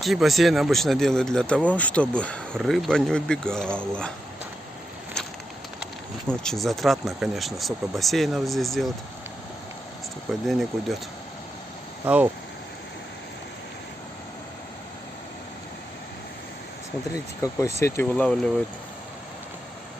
Такие бассейны обычно делают для того, чтобы рыба не убегала. Очень затратно, конечно, сколько бассейнов здесь делать, столько денег уйдет. Ау! Смотрите, какой сетью вылавливают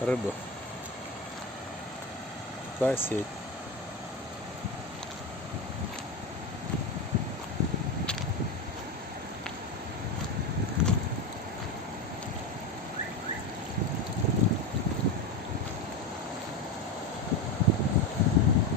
рыбу. Какая сеть.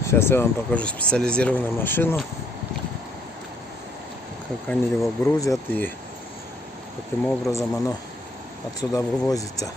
Сейчас я вам покажу специализированную машину, как они его грузят и каким образом оно отсюда вывозится.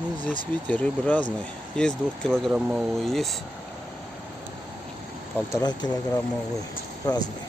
Ну, здесь, видите, рыбы разные. Есть 2-килограммовые, есть 1,5-килограммовые, разные.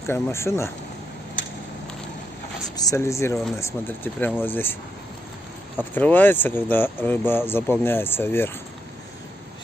Такая машина специализированная, смотрите, прямо вот здесь открывается, когда рыба заполняется вверх.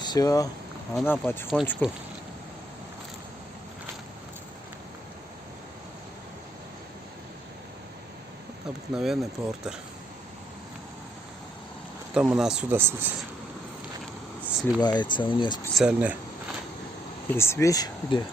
Все, она потихонечку обыкновенный портер. Потом она отсюда сливается. У нее специальная есть вещь, где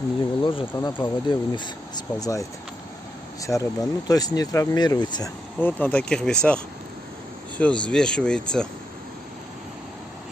его ложат, она по воде вниз сползает. Вся рыба, ну то есть не травмируется. Вот на таких весах все взвешивается,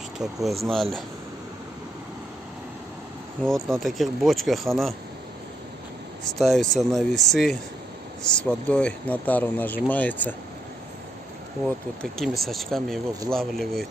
чтобы вы знали. Вот на таких бочках она ставится на весы с водой, на тару нажимается. Вот такими сачками его вылавливает.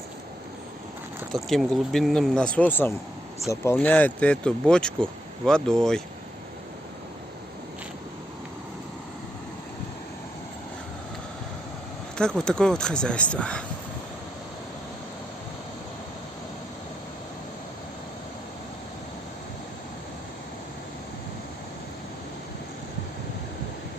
Вот таким глубинным насосом заполняет эту бочку водой. Так вот такое вот хозяйство.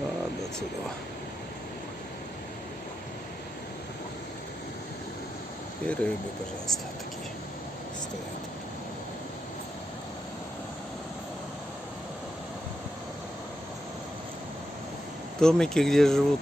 До отсюда. И рыбы, пожалуйста, такие стоят. Домики, где живут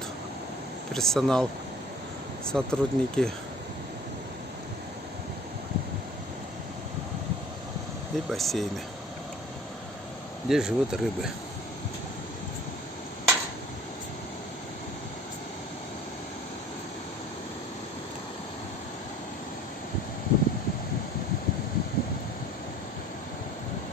персонал, сотрудники. И бассейны, где живут рыбы.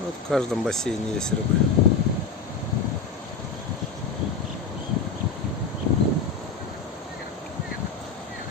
Вот в каждом бассейне есть рыбы.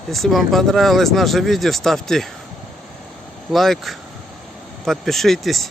Если вам понравилось наше видео, ставьте лайк, подпишитесь.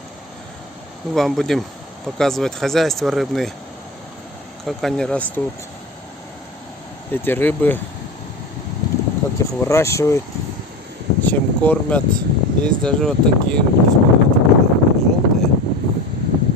Мы вам будем показывать хозяйства рыбные, как они растут, эти рыбы, как их выращивают, чем кормят. Есть даже вот такие рыбки, смотрите, половина желтая,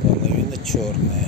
половина черная.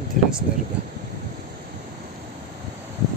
Интересная рыба.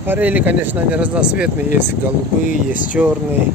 Форели, конечно, они разноцветные. Есть голубые, есть черные,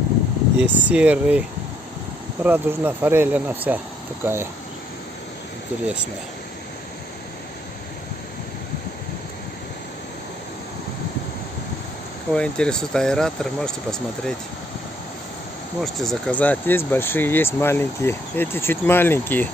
есть серые. Радужная форель, она вся такая интересная. Кого интересует аэратор, можете посмотреть. Можете заказать. Есть большие, есть маленькие. Эти чуть маленькие.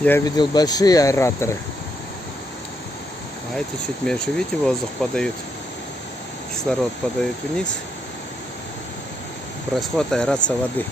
Я видел большие аэраторы. А эти чуть меньше. Видите, воздух подают. Кислород подает вниз. Происходит аэрация воды.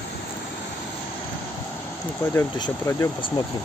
Ну, пойдемте еще пройдем, посмотрим.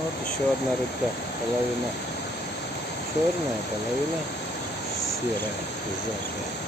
Вот еще одна рыбка. Половина черная, половина серая, желтая.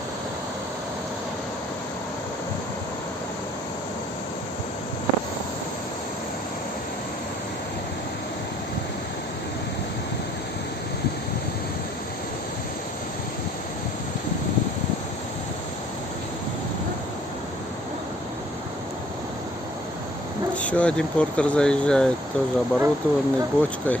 Еще один портер заезжает, тоже оборудованный бочкой.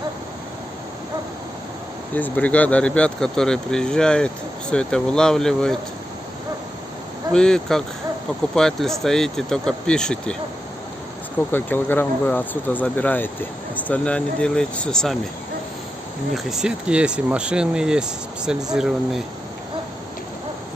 Есть бригада ребят, которые приезжают, все это вылавливают. Вы, как покупатель, стоите, только пишите, сколько килограмм вы отсюда забираете. Остальное они делают все сами. У них и сетки есть, и машины есть специализированные.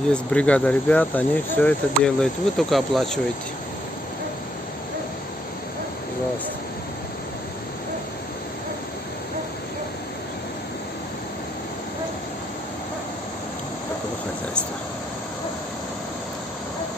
Есть бригада ребят, они все это делают. Вы только оплачиваете. Пожалуйста. Такое хозяйство.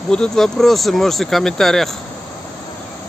Будут вопросы, можете в комментариях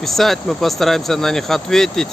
писать, мы постараемся на них ответить.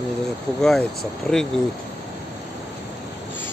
Они даже пугаются, прыгают,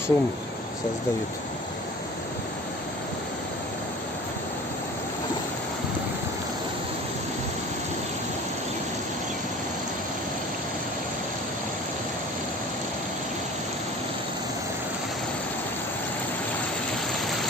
шум создают.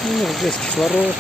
Ну, здесь кислород.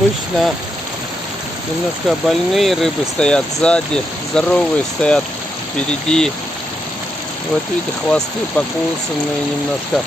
Обычно немножко больные рыбы стоят сзади, здоровые стоят впереди. Вот видите, хвосты покусанные, немножко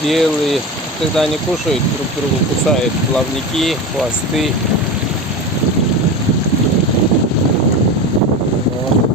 белые. Когда они кушают, друг друга кусают плавники, хвосты. Вот.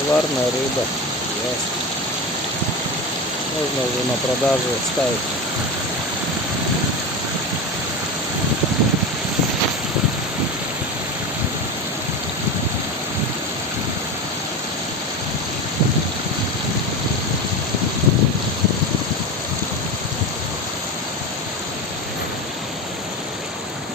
Товарная рыба. Ясно. Можно уже на продажу ставить.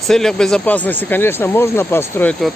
В целях безопасности, конечно, можно построить. Вот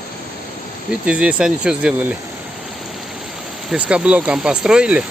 видите, здесь они что сделали? Пескоблоком построили.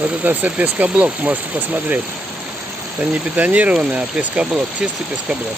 Вот это все пескоблок, можете посмотреть. Это не бетонированный, а пескоблок, чистый пескоблок.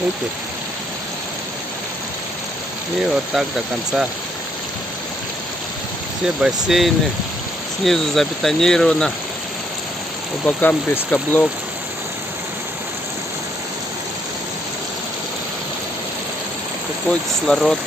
Видите? И вот так до конца. Все бассейны. Снизу забетонировано. По бокам пескоблок. Какой кислород.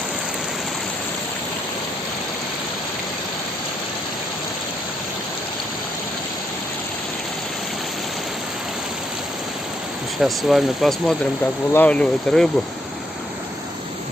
Сейчас с вами посмотрим, как вылавливают рыбу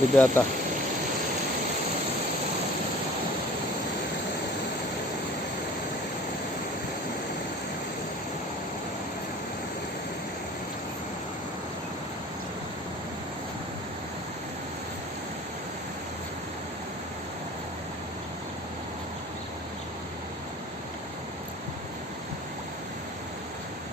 ребята.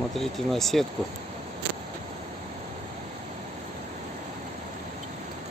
Смотрите на сетку.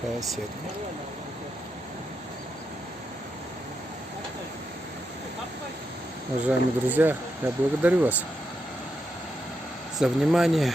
Такая сетка. Уважаемые друзья, я благодарю вас за внимание.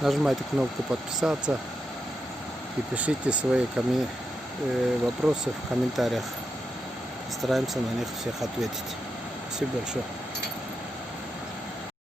Нажимайте кнопку подписаться и пишите свои вопросы в комментариях. Стараемся на них всех ответить. Спасибо большое.